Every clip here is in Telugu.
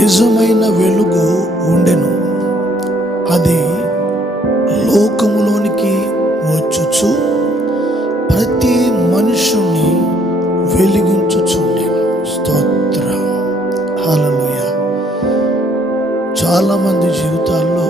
నిజమైన వెలుగు ఉండెను. అది లోకములోనికి వచ్చుచు ప్రతి మనుషుని వెలిగించుచుండెను. స్తోత్రం, హల్లెలూయా. చాలామంది జీవితాల్లో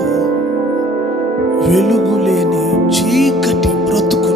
వెలుగు లేని చీకటి బ్రతుకులు.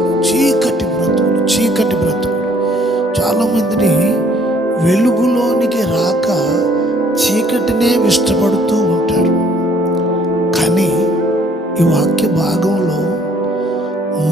చాలామందిని వెలుగులోనికి రాక చీకటినే ఇష్టపడుతూ ఉంటారు. కానీ ఈ వాక్య భాగంలో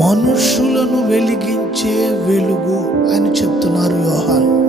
మనుషులను వెలిగించే వెలుగు అని చెప్తున్నారు యోహాను.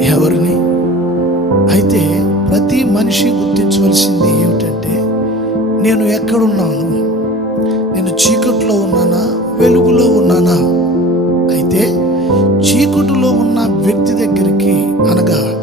ఎవరిని అయితే ప్రతి మనిషి గుర్తించవలసింది ఏమిటంటే, నేను ఎక్కడున్నాను? నేను చీకటిలో ఉన్నానా, వెలుగులో ఉన్నానా? అయితే చీకటిలో ఉన్న వ్యక్తి దగ్గరికి, అనగా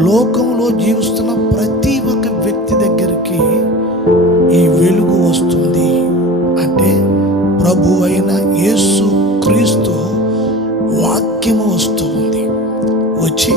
లోకంలో జీవిస్తున్న ప్రతి ఒక్క వ్యక్తి దగ్గరికి ఈ వెలుగు వస్తుంది. అంటే ప్రభు అయిన యేసు క్రీస్తు వాక్యము వస్తూ ఉంది. వచ్చి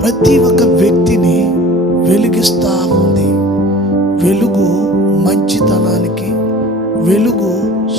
ప్రతి ఒక్క వ్యక్తిని వెలిగిస్తూ ఉంది. వెలుగు మంచితనానికి, వెలుగు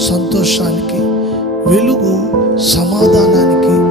సంతోషానికి, వెలుగు సమాధానానికి,